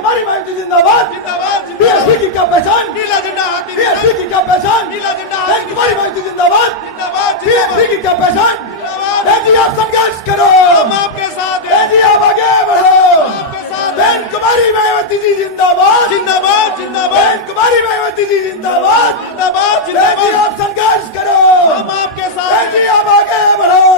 कुमारी मायावती जिंदाबाद जिंदाबाद बीएसपी की क्या पहचान, नीला झंडा हाथी बीएसपी की क्या पहचान, नीला झंडा बहन कुमारी मायावती जिंदाबाद जिंदाबाद बीएसपी की क्या पहचान। जिंदाबाद। बहन जी आप संघर्ष करो, हम आपके साथ हैं, बहन जी आप आगे बढ़ो, आपके साथ बहन कुमारी मायावती जी जिंदाबाद, जिंदाबाद जिंदाबाद बहन कुमारी मायावती जी जिंदाबाद, जिंदाबाद बहन जी जिंदाबाद। आप संघर्ष करो, हम आपके साथ बहन जी हैं, आप आगे बढ़ो।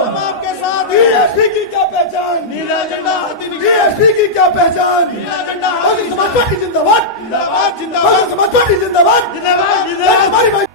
हम आपके साथ हैं। बीएसपी की क्या पहचान, नीला झंडा हाथी बीएसपी की क्या पहचान, नीला झंडा बहुजन समाज पार्टी जिंदाबाद, जिंदाबाद जिंदाबाद बहुजन समाज पार्टी जिंदाबाद। जिंदाबाद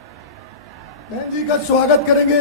बहन जी का स्वागत करेंगे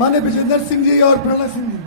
माननीय विजेंद्र सिंह जी और प्रणव सिंह जी।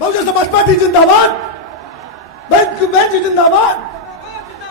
बहुजन समाज पार्टी जिंदाबाद, बहन जी जिंदाबाद,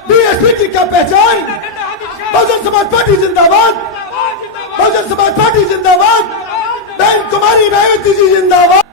बीएसपी की क्या पहचान, बहुजन समाज पार्टी जिंदाबाद, बहुजन समाज पार्टी जिंदाबाद, बहन कुमारी मायावती जी जिंदाबाद।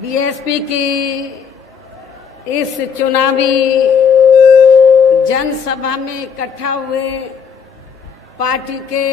बीएसपी की इस चुनावी जनसभा में इकट्ठा हुए पार्टी के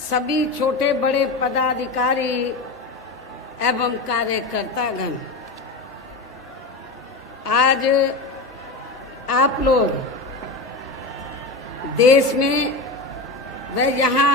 सभी छोटे बड़े पदाधिकारी एवं कार्यकर्तागण, आज आप लोग देश में व यहाँ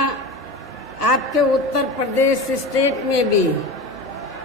आपके उत्तर प्रदेश स्टेट में भी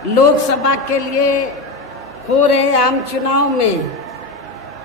लोकसभा के लिए हो रहे आम चुनाव में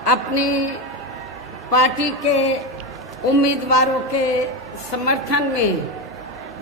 अपनी पार्टी के उम्मीदवारों के समर्थन में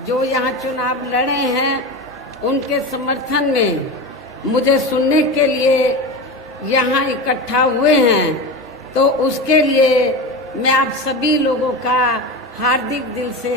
जो यहाँ चुनाव लड़े हैं उनके समर्थन में मुझे सुनने के लिए यहाँ इकट्ठा हुए हैं, तो उसके लिए मैं आप सभी लोगों का हार्दिक दिल से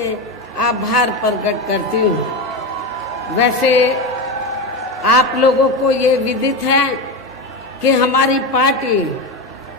आभार प्रकट करती हूँ। वैसे आप लोगों को ये विदित है कि हमारी पार्टी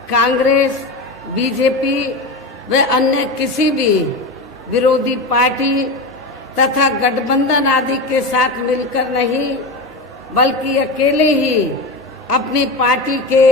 कांग्रेस, बीजेपी व अन्य किसी भी विरोधी पार्टी तथा गठबंधन आदि के साथ मिलकर नहीं, बल्कि अकेले ही अपनी पार्टी के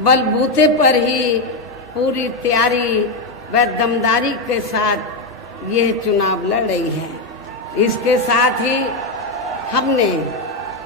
बलबूते पर ही पूरी तैयारी व दमदारी के साथ यह चुनाव लड़ रही है। इसके साथ ही हमने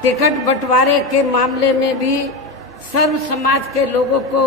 टिकट बंटवारे के मामले में भी सर्व समाज के लोगों को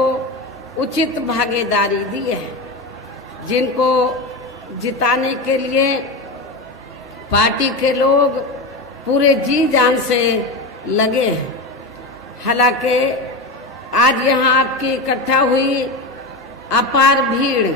उचित भागीदारी दी है, जिनको जिताने के लिए पार्टी के लोग पूरे जी जान से लगे हैं। हालांकि आज यहाँ आपकी इकट्ठा हुई अपार भीड़,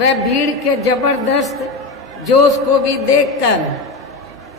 वह भीड़ के जबरदस्त जोश को भी देखकर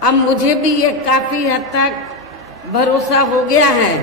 अब मुझे भी ये काफी हद तक भरोसा हो गया है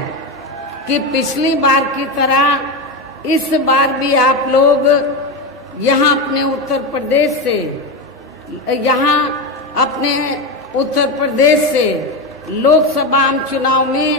कि पिछली बार की तरह इस बार भी आप लोग यहाँ अपने उत्तर प्रदेश से लोकसभा चुनाव में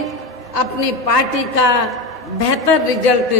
अपनी पार्टी का बेहतर रिजल्ट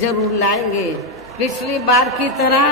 जरूर लाएंगे। पिछली बार की तरह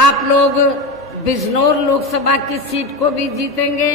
आप लोग बिजनौर लोकसभा की सीट को भी जीतेंगे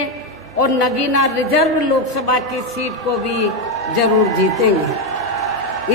और नगीना रिजर्व लोकसभा की सीट को भी जरूर जीतेंगे।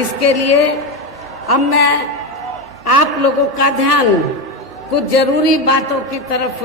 इसके लिए अब मैं आप लोगों का ध्यान कुछ जरूरी बातों की तरफ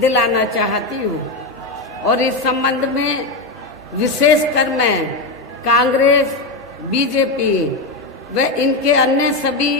दिलाना चाहती हूँ और इस संबंध में विशेषकर मैं कांग्रेस, बीजेपी व इनके अन्य सभी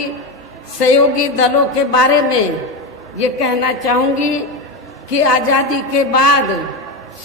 सहयोगी दलों के बारे में ये कहना चाहूंगी कि आजादी के बाद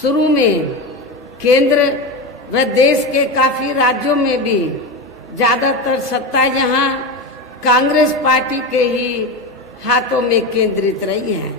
शुरू में केंद्र व देश के काफी राज्यों में भी ज्यादातर सत्ता यहाँ कांग्रेस पार्टी के ही हाथों में केंद्रित रही है,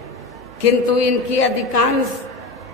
किंतु इनकी अधिकांश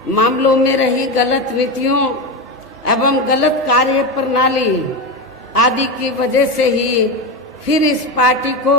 मामलों में रही गलत नीतियों एवं गलत कार्य प्रणाली आदि की वजह से ही फिर इस पार्टी को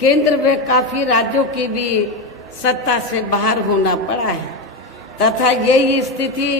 केंद्र व काफी राज्यों की भी सत्ता से बाहर होना पड़ा है तथा यही स्थिति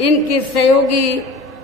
इनकी सहयोगी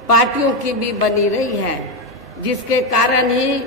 पार्टियों की भी बनी रही है, जिसके कारण ही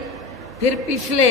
फिर पिछले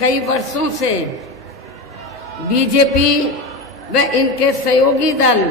कई वर्षों से बीजेपी व इनके सहयोगी दल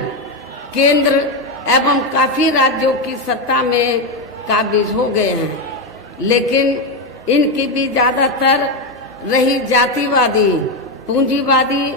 केंद्र एवं काफी राज्यों की सत्ता में काबिज हो गए हैं, लेकिन इनकी भी ज्यादातर रही जातिवादी, पूंजीवादी,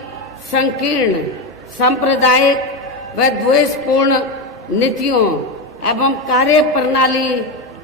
संकीर्ण, सांप्रदायिक व द्वेषपूर्ण नीतियों एवं कार्य प्रणाली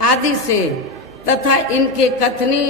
आदि से तथा इनके कथनी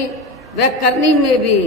व करनी में भी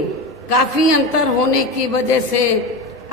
काफी अंतर होने की वजह से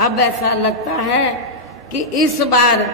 अब ऐसा लगता है कि इस बार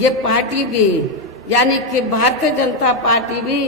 ये पार्टी भी यानी कि भारतीय जनता पार्टी भी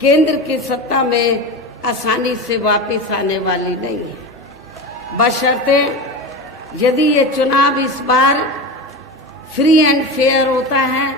केंद्र की सत्ता में आसानी से वापस आने वाली नहीं है, बशर्ते यदि ये चुनाव इस बार फ्री एंड फेयर होता है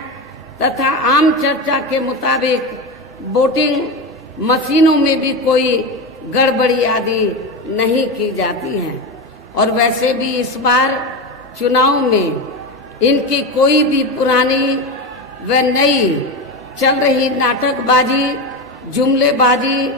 तथा आम चर्चा के मुताबिक वोटिंग मशीनों में भी कोई गड़बड़ी आदि नहीं की जाती है। और वैसे भी इस बार चुनाव में इनकी कोई भी पुरानी व नई चल रही नाटकबाजी, जुमलेबाजी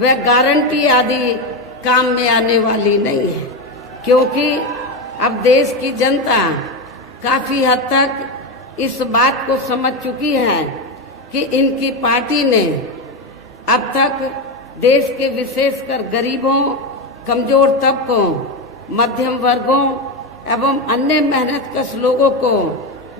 व गारंटी आदि काम में आने वाली नहीं है, क्योंकि अब देश की जनता काफी हद तक इस बात को समझ चुकी है कि इनकी पार्टी ने अब तक देश के विशेषकर गरीबों, कमजोर तबकों, मध्यम वर्गों एवं अन्य मेहनतकश लोगों को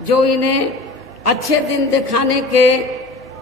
जो इन्हें अच्छे दिन दिखाने के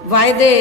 वायदे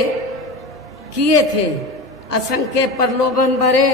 किए थे, असंख्य प्रलोभन भरे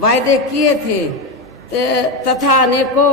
वायदे किए थे तथा अनेकों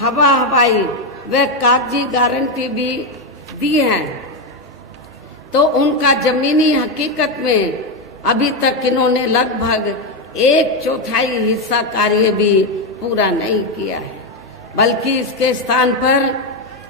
हवाई व कागजी गारंटी भी दी है, तो उनका जमीनी हकीकत में अभी तक इन्होंने लगभग 1/4 हिस्सा कार्य भी पूरा नहीं किया है, बल्कि इसके स्थान पर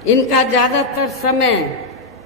इनका ज्यादातर समय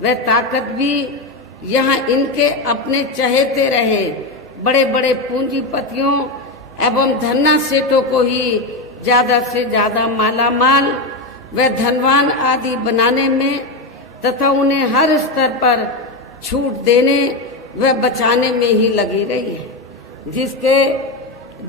व ताकत भी यहाँ इनके अपने चहेते रहे बड़े बड़े पूंजीपतियों एवं धन्ना सेठों को ही ज्यादा से ज्यादा मालामाल व धनवान आदि बनाने में तथा उन्हें हर स्तर पर छूट देने व बचाने में ही लगी रही है,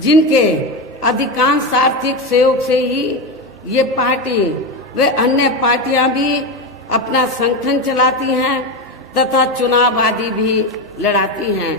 जिनके अधिकांश आर्थिक सहयोग से ही ये पार्टी व अन्य पार्टियां भी अपना संगठन चलाती हैं तथा चुनाव आदि भी लड़ाती हैं,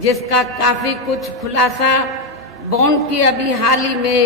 जिसका काफी कुछ खुलासा बॉन्ड की अभी हाल ही में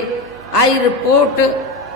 आई रिपोर्ट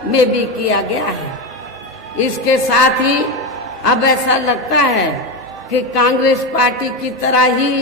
में भी किया गया है। इसके साथ ही अब ऐसा लगता है कि कांग्रेस पार्टी की तरह ही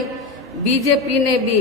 बीजेपी ने भी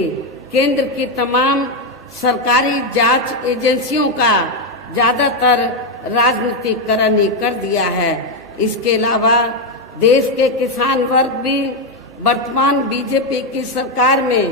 केंद्र की तमाम सरकारी जांच एजेंसियों का ज्यादातर राजनीतिकरण ही कर दिया है। इसके अलावा देश के किसान वर्ग भी वर्तमान बीजेपी की सरकार में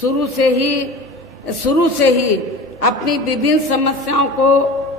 शुरू से ही अपनी विभिन्न समस्याओं को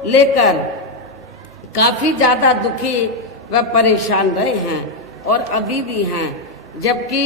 लेकर काफी ज्यादा दुखी व परेशान रहे हैं और अभी भी हैं, जबकि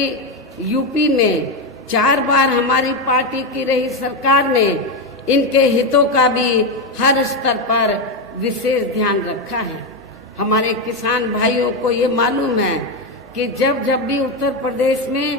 यूपी में 4 बार हमारी पार्टी की रही सरकार ने इनके हितों का भी हर स्तर पर विशेष ध्यान रखा है। हमारे किसान भाइयों को ये मालूम है कि जब भी उत्तर प्रदेश में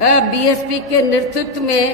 बीएसपी के नेतृत्व में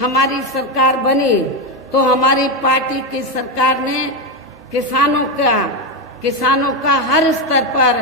हमारी सरकार बनी तो हमारी पार्टी की सरकार ने किसानों का हर स्तर पर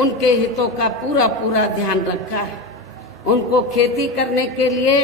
उनके हितों का पूरा ध्यान रखा है। उनको खेती करने के लिए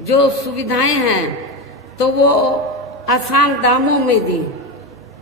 जो सुविधाएं हैं तो वो आसान दामों में दी,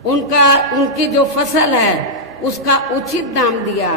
उनकी जो फसल है उसका उचित दाम दिया।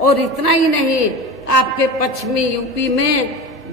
और इतना ही नहीं, आपके पश्चिमी यूपी में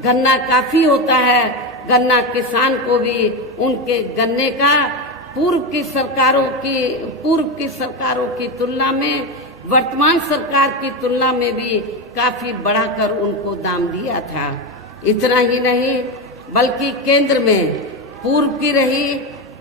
गन्ना काफी होता है, गन्ना किसान को भी उनके गन्ने का पूर्व की सरकारों की तुलना में वर्तमान सरकार की तुलना में भी काफी बढ़ाकर उनको दाम दिया था। इतना ही नहीं, बल्कि केंद्र में पूर्व की रही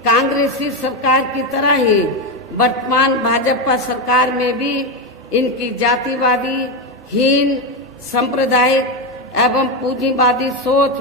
कांग्रेसी सरकार की तरह ही वर्तमान भाजपा सरकार में भी इनकी जातिवादी, हीन, सांप्रदायिक एवं पूंजीवादी सोच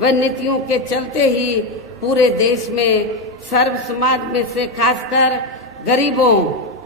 व नीतियों के चलते ही पूरे देश में सर्व समाज में से खासकर गरीबों,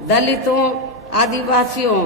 दलितों, आदिवासियों,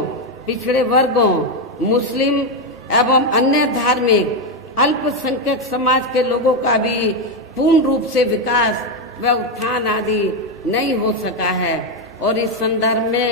पिछड़े वर्गों, मुस्लिम एवं अन्य धार्मिक अल्पसंख्यक समाज के लोगों का भी पूर्ण रूप से विकास व उत्थान आदि नहीं हो सका है। और इस संदर्भ में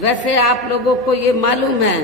वैसे आप लोगों को ये मालूम है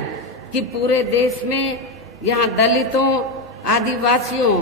कि पूरे देश में यहाँ दलितों, आदिवासियों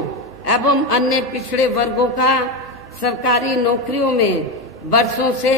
एवं अन्य पिछड़े वर्गों का सरकारी नौकरियों में वर्षों से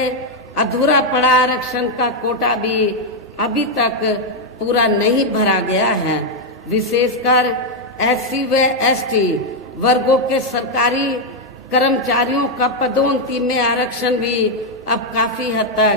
अधूरा पड़ा आरक्षण का कोटा भी अभी तक पूरा नहीं भरा गया है। विशेषकर एससी व एसटी वर्गों के सरकारी कर्मचारियों का पदोन्नति में आरक्षण भी अब काफी हद तक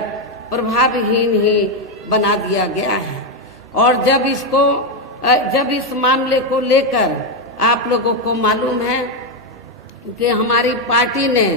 प्रभावहीन ही बना दिया गया है। और जब इस मामले को लेकर आप लोगों को मालूम है कि हमारी पार्टी ने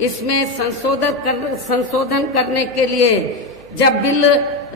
इसमें संशोधन करने के लिए जब बिल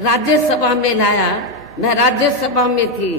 राज्यसभा में लाया, मैं राज्यसभा में थी,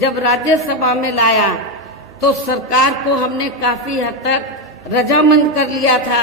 जब राज्यसभा में लाया तो सरकार को हमने काफी हद तक रजामंद कर लिया था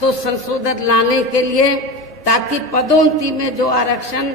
तो संशोधन लाने के लिए, ताकि पदोन्नति में जो आरक्षण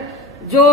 जो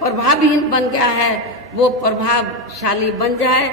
प्रभावहीन बन गया है वो प्रभावशाली बन जाए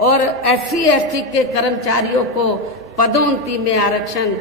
और एससी एसटी के कर्मचारियों को पदोन्नति में आरक्षण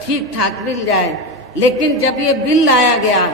ठीक ठाक मिल जाए। लेकिन जब ये बिल लाया गया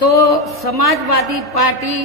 तो समाजवादी पार्टी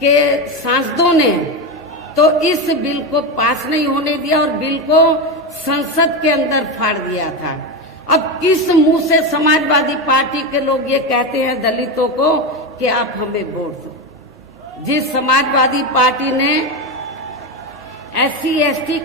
के सांसदों ने तो इस बिल को पास नहीं होने दिया और बिल को संसद के अंदर फाड़ दिया था। अब किस मुंह से समाजवादी पार्टी के लोग ये कहते हैं दलितों को कि आप हमें वोट दो? जिस समाजवादी पार्टी ने एससी एसटी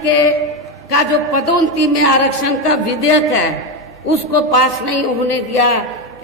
का जो पदोन्नति में आरक्षण का विधेयक है उसको पास नहीं होने दिया,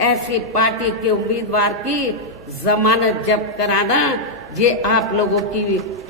ऐसी पार्टी के उम्मीदवार की जमानत जब्त कराना ये आप लोगों की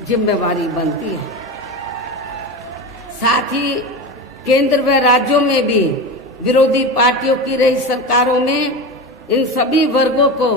जिम्मेवारी बनती है। साथ ही केंद्र व राज्यों में भी विरोधी पार्टियों की रही सरकारों में इन सभी वर्गों को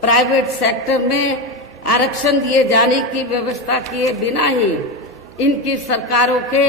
प्राइवेट सेक्टर में आरक्षण दिए जाने की व्यवस्था किए बिना ही इनकी सरकारों के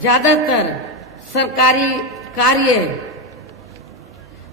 ज्यादातर सरकारी कार्य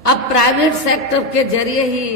अब प्राइवेट सेक्टर के जरिए ही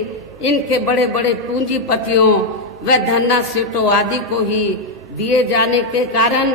इनके बड़े बड़े पूंजीपतियों व धन्ना सीटों आदि को ही दिए जाने के कारण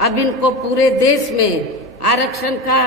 अब इनको पूरे देश में आरक्षण का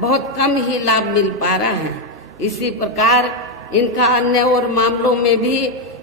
बहुत कम ही लाभ मिल पा रहा है। इसी प्रकार इनका अन्य और मामलों में भी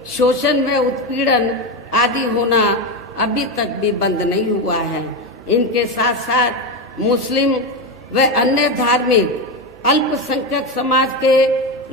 शोषण व उत्पीड़न आदि होना अभी तक भी बंद नहीं हुआ है। इनके साथ साथ मुस्लिम व अन्य धार्मिक अल्पसंख्यक समाज के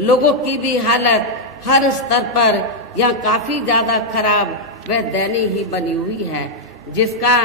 लोगों की भी हालत हर स्तर पर यहाँ काफी ज्यादा खराब व दयनीय ही बनी हुई है, जिसका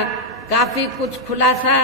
काफी कुछ खुलासा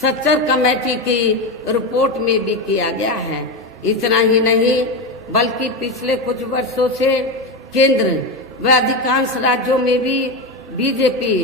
सच्चर कमेटी की रिपोर्ट में भी किया गया है। इतना ही नहीं बल्कि पिछले कुछ वर्षों से केंद्र व अधिकांश राज्यों में भी बीजेपी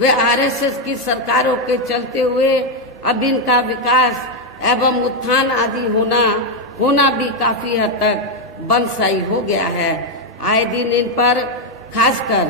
व आरएसएस की सरकारों के चलते हुए अब इनका विकास एवं उत्थान आदि होना भी काफी हद तक बंदशाई हो गया है। आए दिन इन पर खासकर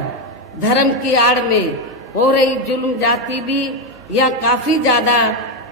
धर्म की आड़ में हो रही जुल्म जाति भी यह काफी ज्यादा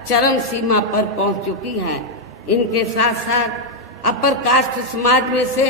चरम सीमा पर पहुंच चुकी है। इनके साथ साथ अपर कास्ट समाज में से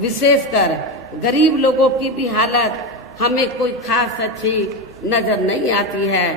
विशेषकर गरीब लोगों की भी हालत हमें कोई खास अच्छी नजर नहीं आती है।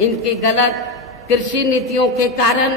इनकी गलत कृषि नीतियों के कारण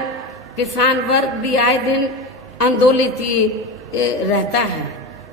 किसान वर्ग भी आए दिन आंदोलित ही रहता है।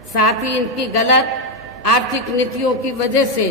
साथ ही इनकी गलत आर्थिक नीतियों की वजह से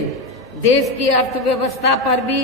देश की अर्थव्यवस्था पर भी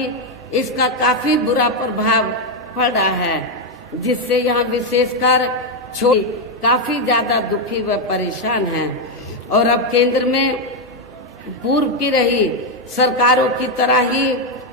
इसका काफी बुरा प्रभाव पड़ रहा है, जिससे यहाँ विशेषकर काफी ज्यादा दुखी व परेशान हैं। और अब केंद्र में पूर्व की रही सरकारों की तरह ही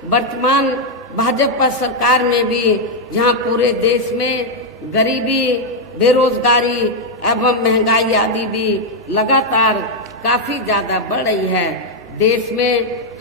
वर्तमान भाजपा सरकार में भी जहाँ पूरे देश में गरीबी, बेरोजगारी एवं महंगाई आदि भी लगातार काफी ज्यादा बढ़ रही है। देश में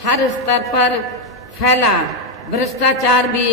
हर स्तर पर फैला भ्रष्टाचार भी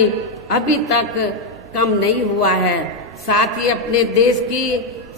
अभी तक कम नहीं हुआ है। साथ ही अपने देश की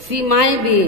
सीमाएं भी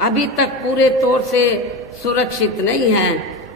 अभी तक पूरे तौर से सुरक्षित नहीं हैं।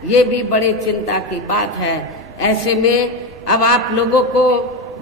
ये भी बड़े चिंता की बात है। ऐसे में अब आप लोगों को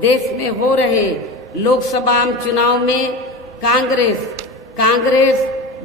देश में हो रहे लोकसभा आम चुनाव में कांग्रेस,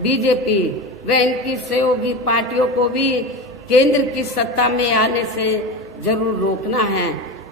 बीजेपी व इनकी सहयोगी पार्टियों को भी केंद्र की सत्ता में आने से जरूर रोकना है।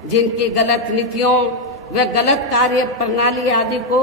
जिनकी गलत नीतियों व गलत कार्य प्रणाली आदि को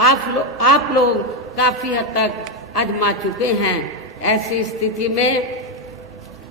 आप लोग काफी हद तक आजमा चुके हैं। ऐसी स्थिति में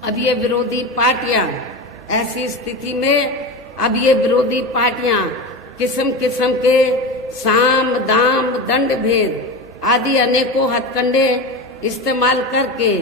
अब ये विरोधी पार्टियां किस्म किस्म के साम दाम दंड भेद आदि अनेकों हथकंडे इस्तेमाल करके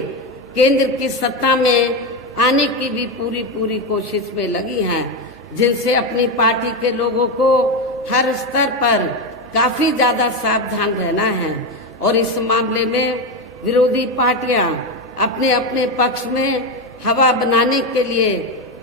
केंद्र की सत्ता में आने की भी पूरी कोशिश में लगी हैं, जिनसे अपनी पार्टी के लोगों को हर स्तर पर काफी ज्यादा सावधान रहना है। और इस मामले में विरोधी पार्टियां अपने अपने पक्ष में हवा बनाने के लिए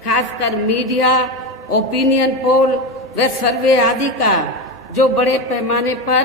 खासकर मीडिया, ओपिनियन पोल व सर्वे आदि का जो बड़े पैमाने पर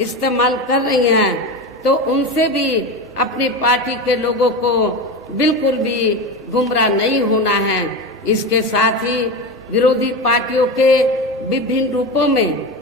इस्तेमाल कर रही हैं, तो उनसे भी अपनी पार्टी के लोगों को बिल्कुल भी गुमराह नहीं होना है। इसके साथ ही विरोधी पार्टियों के विभिन्न रूपों में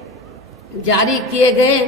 जारी किए गए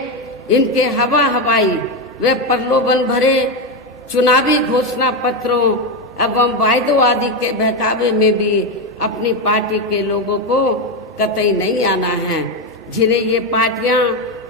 इनके हवाई व प्रलोभन भरे चुनावी घोषणा पत्रों एवं वायदों आदि के बहकावे में भी अपनी पार्टी के लोगों को कतई नहीं आना है, जिन्हें ये पार्टियां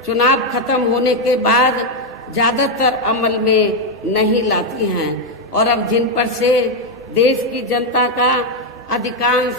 चुनाव खत्म होने के बाद ज्यादातर अमल में नहीं लाती हैं। और अब जिन पर से देश की जनता का अधिकांश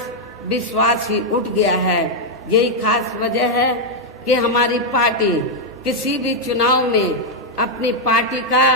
विश्वास ही उठ गया है, यही खास वजह है कि हमारी पार्टी किसी भी चुनाव में अपनी पार्टी का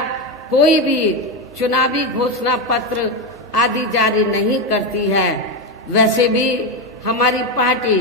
कोई भी चुनावी घोषणा पत्र आदि जारी नहीं करती है। वैसे भी हमारी पार्टी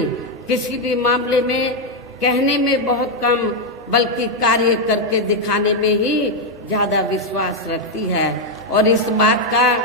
किसी भी मामले में कहने में बहुत कम बल्कि कार्य करके दिखाने में ही ज्यादा विश्वास रखती है। और इस बात का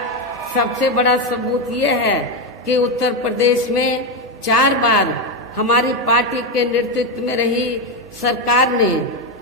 सबसे बड़ा सबूत ये है कि उत्तर प्रदेश में 4 बार हमारी पार्टी के नेतृत्व में रही सरकार ने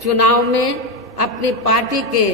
चुनाव में अपनी पार्टी के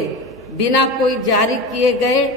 बिना कोई जारी किए गए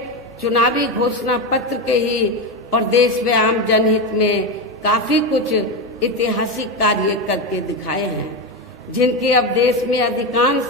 चुनावी घोषणा पत्र के ही प्रदेश व आम जनहित में काफी कुछ ऐतिहासिक कार्य करके दिखाए हैं, जिनकी अब देश में अधिकांश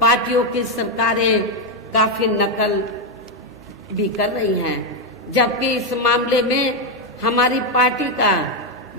पार्टियों की सरकारें काफी नकल भी कर रही हैं। जबकि इस मामले में हमारी पार्टी का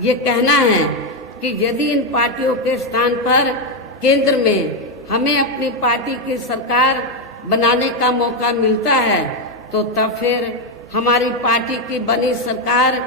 ये कहना है कि यदि इन पार्टियों के स्थान पर केंद्र में हमें अपनी पार्टी की सरकार बनाने का मौका मिलता है, तो तब फिर हमारी पार्टी की बनी सरकार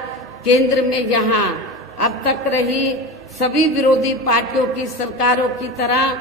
केंद्र में यहाँ अब तक रही सभी विरोधी पार्टियों की सरकारों की तरह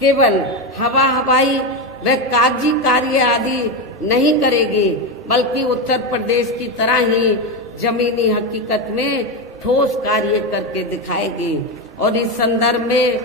केवल हवाई व कागजी कार्य आदि नहीं करेगी, बल्कि उत्तर प्रदेश की तरह ही जमीनी हकीकत में ठोस कार्य करके दिखाएगी। और इस संदर्भ में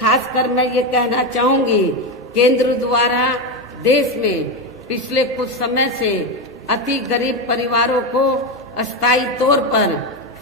खासकर मैं ये कहना चाहूंगी, केंद्र द्वारा देश में पिछले कुछ समय से अति गरीब परिवारों को अस्थायी तौर पर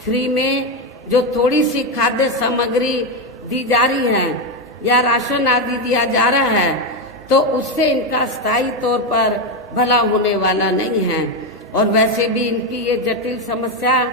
फ्री में जो थोड़ी सी खाद्य सामग्री दी जा रही है या राशन आदि दिया जा रहा है, तो उससे इनका स्थायी तौर पर भला होने वाला नहीं है। और वैसे भी इनकी ये जटिल समस्या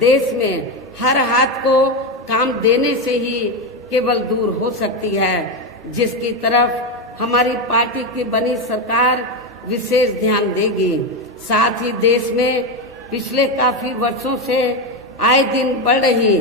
देश में हर हाथ को काम देने से ही केवल दूर हो सकती है, जिसकी तरफ हमारी पार्टी की बनी सरकार विशेष ध्यान देगी। साथ ही देश में पिछले काफी वर्षों से आए दिन बढ़ रही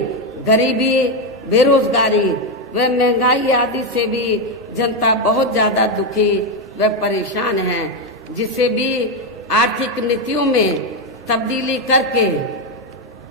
गरीबी, बेरोजगारी व महंगाई आदि से भी जनता बहुत ज्यादा दुखी व परेशान है, जिसे भी आर्थिक नीतियों में तब्दीली करके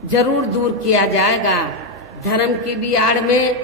जरूर दूर किया जाएगा। धर्म की भी आड़ में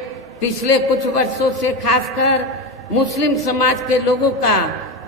पिछले कुछ वर्षों से खासकर मुस्लिम समाज के लोगों का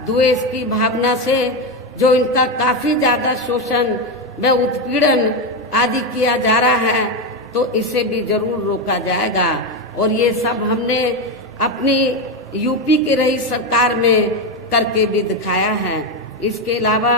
द्वेष की भावना से जो इनका काफी ज्यादा शोषण व उत्पीड़न आदि किया जा रहा है, तो इसे भी जरूर रोका जाएगा। और ये सब हमने अपनी यूपी की रही सरकार में करके भी दिखाया है। इसके अलावा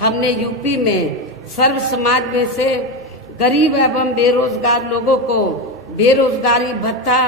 हमने यूपी में सर्व समाज में से गरीब एवं बेरोजगार लोगों को बेरोजगारी भत्ता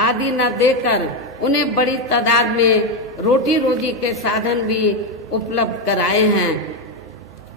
आदि न देकर उन्हें बड़ी तादाद में रोटी रोजी के साधन भी उपलब्ध कराए हैं।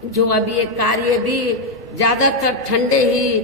जो अभी ये कार्य भी ज्यादातर ठंडे ही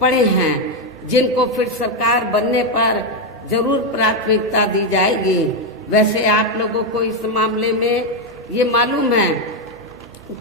पड़े हैं, जिनको फिर सरकार बनने पर जरूर प्राथमिकता दी जाएगी। वैसे आप लोगों को इस मामले में ये मालूम है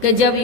कि जब भी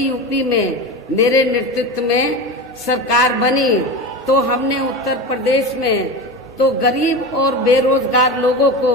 यूपी में मेरे नेतृत्व में सरकार बनी, तो हमने उत्तर प्रदेश में तो गरीब और बेरोजगार लोगों को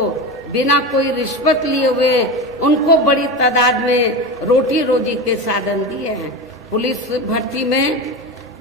बिना कोई रिश्वत लिए हुए उनको बड़ी तादाद में रोटी रोजी के साधन दिए हैं। पुलिस भर्ती में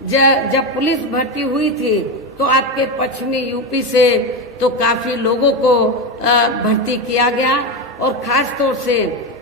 जब पुलिस भर्ती हुई थी तो आपके पश्चिमी यूपी से तो काफी लोगों को भर्ती किया गया और खास तौर से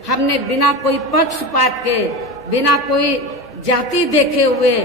हमने बिना कोई पक्षपात के, बिना कोई जाति देखे हुए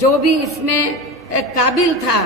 जो भी इसमें काबिल था,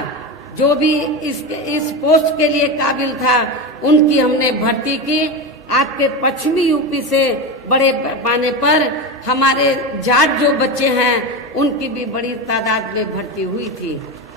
जो भी इस पोस्ट के लिए काबिल था, उनकी हमने भर्ती की। आपके पश्चिमी यूपी से बड़े पैमाने पर हमारे जाट जो बच्चे हैं उनकी भी बड़ी तादाद में भर्ती हुई थी।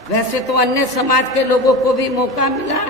वैसे तो अन्य समाज के लोगों को भी मौका मिला,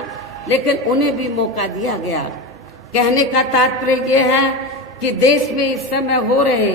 लेकिन उन्हें भी मौका दिया गया। कहने का तात्पर्य यह है कि देश में इस समय हो रहे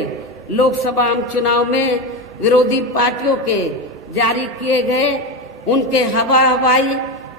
लोकसभा चुनाव में विरोधी पार्टियों के जारी किए गए उनके हवाई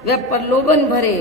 व प्रलोभन भरे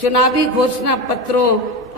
चुनावी घोषणा पत्रों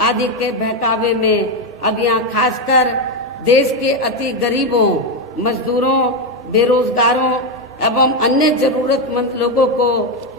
आदि के बहकावे में अब यहाँ खासकर देश के अति गरीबों, मजदूरों, बेरोजगारों एवं अन्य जरूरतमंद लोगों को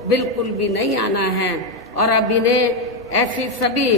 बिल्कुल भी नहीं आना है और अब इन्हें ऐसी सभी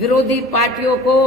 विरोधी पार्टियों को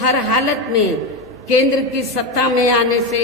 हर हालत में केंद्र की सत्ता में आने से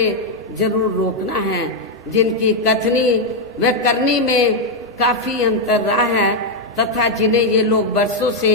जरूर रोकना है, जिनकी कथनी व करनी में काफी अंतर रहा है तथा जिन्हें ये लोग बरसों से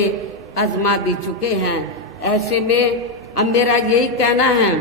आजमा भी चुके हैं। ऐसे में अब मेरा यही कहना है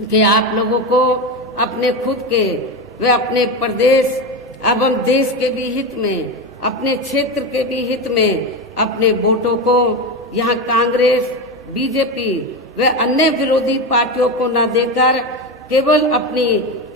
कि आप लोगों को अपने खुद के व अपने प्रदेश एवं देश के भी हित में, अपने क्षेत्र के भी हित में अपने वोटों को यहाँ कांग्रेस, बीजेपी व अन्य विरोधी पार्टियों को न देकर केवल अपनी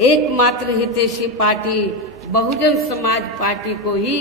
एकमात्र हितैषी पार्टी बहुजन समाज पार्टी को ही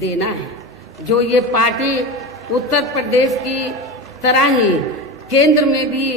देना है। जो ये पार्टी उत्तर प्रदेश की तरह ही केंद्र में भी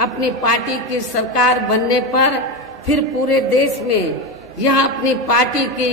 अपनी पार्टी की सरकार बनने पर फिर पूरे देश में यह अपनी पार्टी की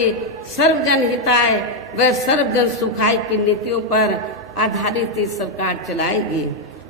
सर्वजन हिताय व सर्वजन सुखाय की नीतियों पर आधारित सरकार चलाएगी।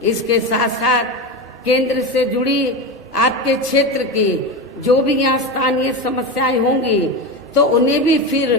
इसके साथ साथ केंद्र से जुड़ी आपके क्षेत्र की जो भी यहाँ स्थानीय समस्याएं होंगी तो उन्हें भी फिर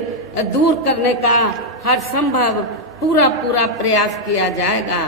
दूर करने का हर संभव पूरा प्रयास किया जाएगा।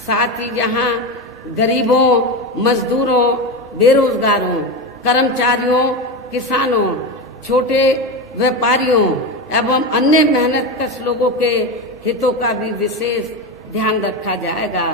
साथ ही यहाँ गरीबों, मजदूरों, बेरोजगारों, कर्मचारियों, किसानों, छोटे व्यापारियों एवं अन्य मेहनतकश लोगों के हितों का भी विशेष ध्यान रखा जाएगा।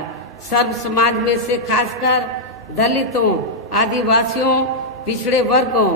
सर्व समाज में से खासकर दलितों, आदिवासियों, पिछड़े वर्गों,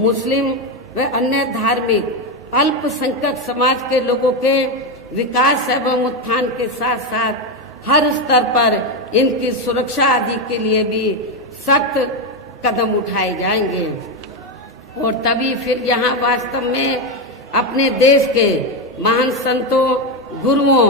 मुस्लिम व अन्य धार्मिक अल्पसंख्यक समाज के लोगों के विकास एवं उत्थान के साथ साथ हर स्तर पर इनकी सुरक्षा आदि के लिए भी सख्त कदम उठाए जाएंगे और तभी फिर यहाँ वास्तव में अपने देश के महान संतों, गुरुओं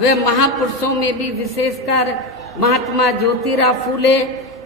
व महापुरुषों में भी विशेषकर महात्मा ज्योतिराव फूले,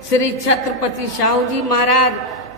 श्री छत्रपति शाहू जी महाराज,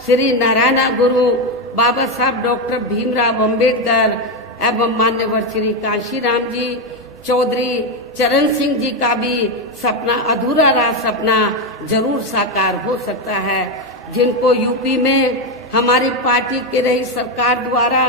श्री नारायण गुरु, बाबा साहब डॉक्टर भीमराव अंबेडकर एवं मान्यवर श्री कांशीराम जी, चौधरी चरण सिंह जी का भी सपना, अधूरा रहा सपना जरूर साकार हो सकता है, जिनको यूपी में हमारी पार्टी की रही सरकार द्वारा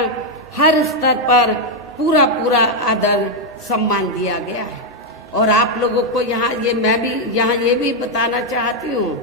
हर स्तर पर पूरा आदर सम्मान दिया गया है। और आप लोगों को मैं भी यहाँ ये भी बताना चाहती हूँ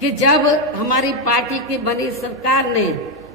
कि जब हमारी पार्टी की बनी सरकार ने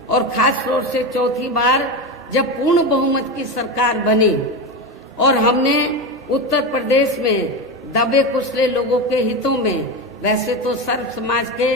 और खास तौर से चौथी बार जब पूर्ण बहुमत की सरकार बनी और हमने उत्तर प्रदेश में दबे कुचले लोगों के हितों में, वैसे तो सर्व समाज के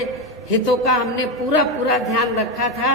हितों का हमने पूरा ध्यान रखा था,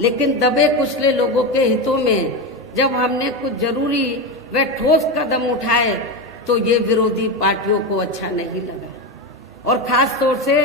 लेकिन दबे कुचले लोगों के हितों में जब हमने कुछ जरूरी व ठोस कदम उठाए तो ये विरोधी पार्टियों को अच्छा नहीं लगा। और खास तौर से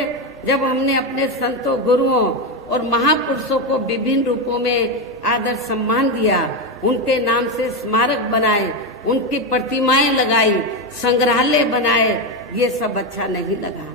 जब हमने अपने संतों, गुरुओं और महापुरुषों को विभिन्न रूपों में आदर सम्मान दिया, उनके नाम से स्मारक बनाए, उनकी प्रतिमाएं लगाई, संग्रहालय बनाए, ये सब अच्छा नहीं लगा।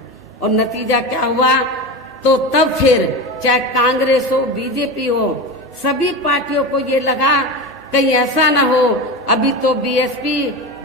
और नतीजा क्या हुआ, तो तब फिर चाहे कांग्रेस हो, बीजेपी हो, सभी पार्टियों को ये लगा कहीं ऐसा ना हो अभी तो बीएसपी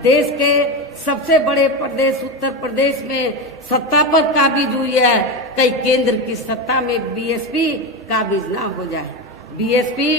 देश के सबसे बड़े प्रदेश उत्तर प्रदेश में सत्ता पर काबिज हुई है, कहीं केंद्र की सत्ता में बीएसपी काबिज ना हो जाए। बीएसपी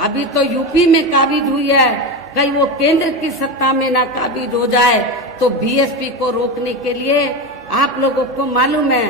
अभी तो यूपी में काबिज हुई है, कहीं वो केंद्र की सत्ता में ना काबिज हो जाए, तो बीएसपी को रोकने के लिए आप लोगों को मालूम है,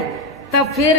तब फिर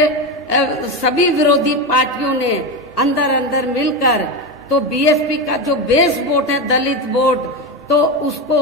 सभी विरोधी पार्टियों ने अंदर अंदर मिलकर तो बीएसपी का जो बेस वोट है दलित वोट, तो उसको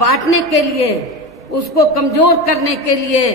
बांटने के लिए, उसको कमजोर करने के लिए,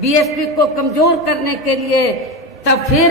बीएसपी को कमजोर करने के लिए, तब फिर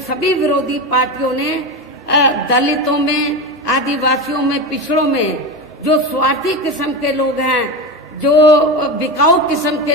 सभी विरोधी पार्टियों ने दलितों में, आदिवासियों में, पिछड़ों में जो स्वार्थी किस्म के लोग हैं, जो बिकाऊ किस्म के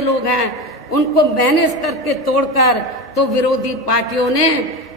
लोग हैं, उनको मैनेज करके तोड़कर तो विरोधी पार्टियों ने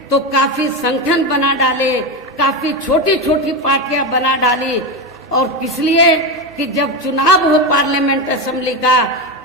तो काफी संगठन बना डाले, काफी छोटी छोटी पार्टियां बना डाली। और किस लिए कि जब चुनाव हो पार्लियामेंट असेंबली का,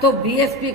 तो बीएसपी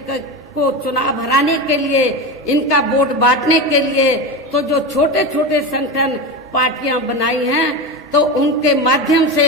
को चुनाव हराने के लिए, इनका वोट बांटने के लिए, तो जो छोटे छोटे संगठन पार्टियां बनाई हैं, तो उनके माध्यम से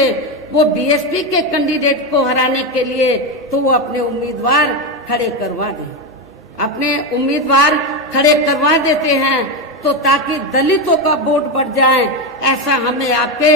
वो बीएसपी के कैंडिडेट को हराने के लिए तो वो अपने उम्मीदवार खड़े करवा देते हैं, तो ताकि दलितों का वोट बढ़ जाए। ऐसा हमें आपके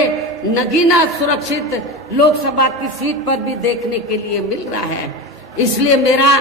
नगीना सुरक्षित लोकसभा की सीट पर भी देखने के लिए मिल रहा है। इसलिए मेरा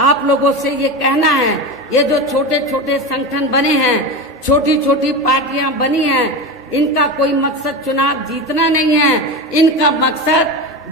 आप लोगों से ये कहना है, ये जो छोटे छोटे संगठन बने हैं, छोटी छोटी पार्टियां बनी हैं, इनका कोई मकसद चुनाव जीतना नहीं है। इनका मकसद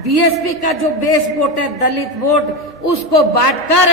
बीएसपी का जो बेस वोट है दलित वोट, उसको बांटकर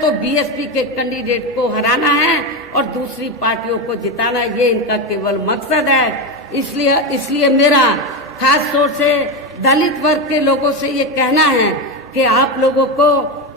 तो बीएसपी के कैंडिडेट को हराना है और दूसरी पार्टियों को जिताना, ये इनका केवल मकसद है। इसलिए मेरा खास तौर से दलित वर्ग के लोगों से ये कहना है कि आप लोगों को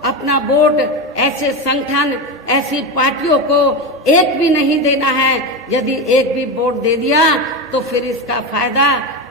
अपना वोट ऐसे संगठन, ऐसी पार्टियों को एक भी नहीं देना है। यदि एक भी वोट दे दिया तो फिर इसका फायदा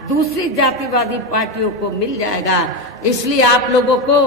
दूसरी जातिवादी पार्टियों को मिल जाएगा। इसलिए आप लोगों को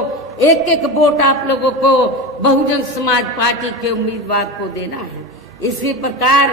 एक एक वोट आप लोगों को बहुजन समाज पार्टी के उम्मीदवार को देना है। इसी प्रकार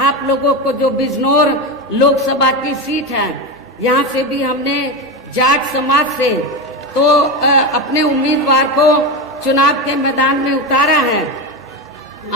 आप लोगों को जो बिजनौर लोकसभा की सीट है, यहाँ से भी हमने जाट समाज से तो अपने उम्मीदवार को चुनाव के मैदान में उतारा है।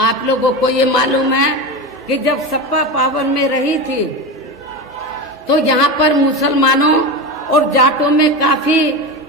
आप लोगों को ये मालूम है कि जब सपा पावर में रही थी, तो यहाँ पर मुसलमानों और जाटों में काफी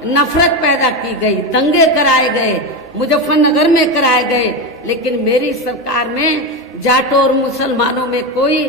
नफरत पैदा की गई, दंगे कराए गए, मुजफ्फरनगर में कराए गए। लेकिन मेरी सरकार में जाटों और मुसलमानों में कोई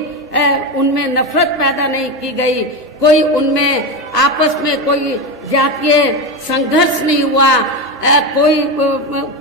उनमें नफरत पैदा नहीं की गई, कोई उनमें आपस में कोई जातीय संघर्ष नहीं हुआ,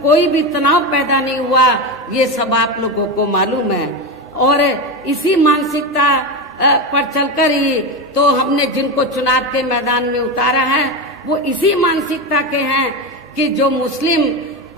कोई भी तनाव पैदा नहीं हुआ। ये सब आप लोगों को मालूम है। और इसी मानसिकता पर चलकर ही तो हमने जिनको चुनाव के मैदान में उतारा है, वो इसी मानसिकता के हैं कि जो मुस्लिम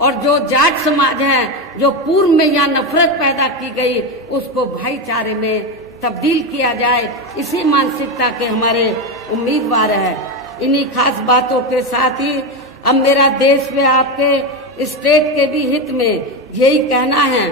और जो जाट समाज है, जो पूर्व में यहाँ नफरत पैदा की गई, उसको भाईचारे में तब्दील किया जाए। इसी मानसिकता के हमारे उम्मीदवार है। इन्हीं खास बातों के साथ ही अब मेरा देश में आपके स्टेट के भी हित में यही कहना है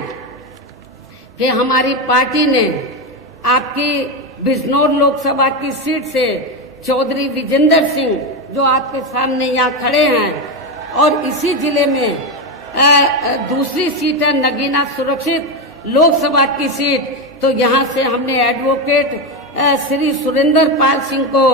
कि हमारी पार्टी ने आपकी बिजनौर लोकसभा की सीट से चौधरी विजेंद्र सिंह, जो आपके सामने यहाँ खड़े हैं, और इसी जिले में दूसरी सीट है नगीना सुरक्षित लोकसभा की सीट, तो यहाँ से हमने एडवोकेट श्री सुरेंद्र पाल सिंह को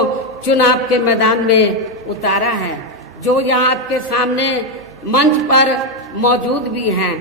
चुनाव के मैदान में उतारा है, जो यहाँ आपके सामने मंच पर मौजूद भी हैं।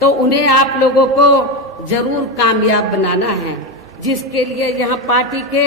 तो उन्हें आप लोगों को जरूर कामयाब बनाना है, जिसके लिए यहाँ पार्टी के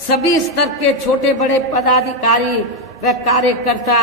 सभी स्तर के छोटे बड़े पदाधिकारी व कार्यकर्ता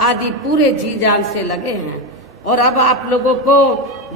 आदि पूरे जी जान से लगे हैं। और अब आप लोगों को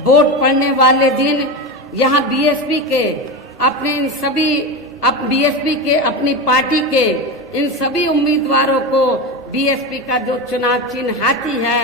वोट पड़ने वाले दिन यहाँ बीएसपी के अपनी पार्टी के इन सभी उम्मीदवारों को बीएसपी का जो चुनाव चिन्ह हाथी है,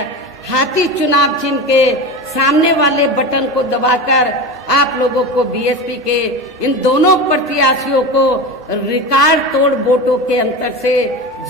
हाथी चुनाव चिन्ह के सामने वाले बटन को दबाकर आप लोगों को बीएसपी के इन दोनों प्रत्याशियों को रिकॉर्ड तोड़ वोटों के अंतर से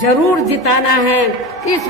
जरूर जिताना है। इस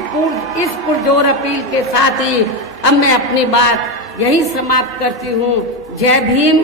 पुरजोर अपील के साथ ही अब मैं अपनी बात यही समाप्त करती हूँ। जय भीम,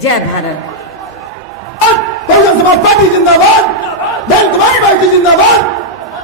जय भारत। बहुजन समाज पार्टी जिंदाबाद, बहन कुमारी पार्टी जिंदाबाद,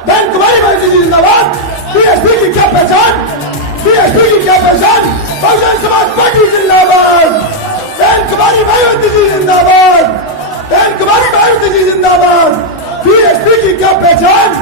बहन कुमारी पार्टी जिंदाबाद। बीएसपी की क्या पहचान, बीएसपी की क्या पहचान, बहुजन समाज पार्टी जिंदाबाद, बहन कुमारी मायावती जी जिंदाबाद, बहन कुमारी मायावती जी जिंदाबाद। बीएसपी की क्या पहचान?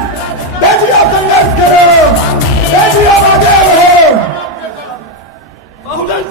बेटी आप संघर्ष करो, बेटी आप आगे बढ़ो। बहुजन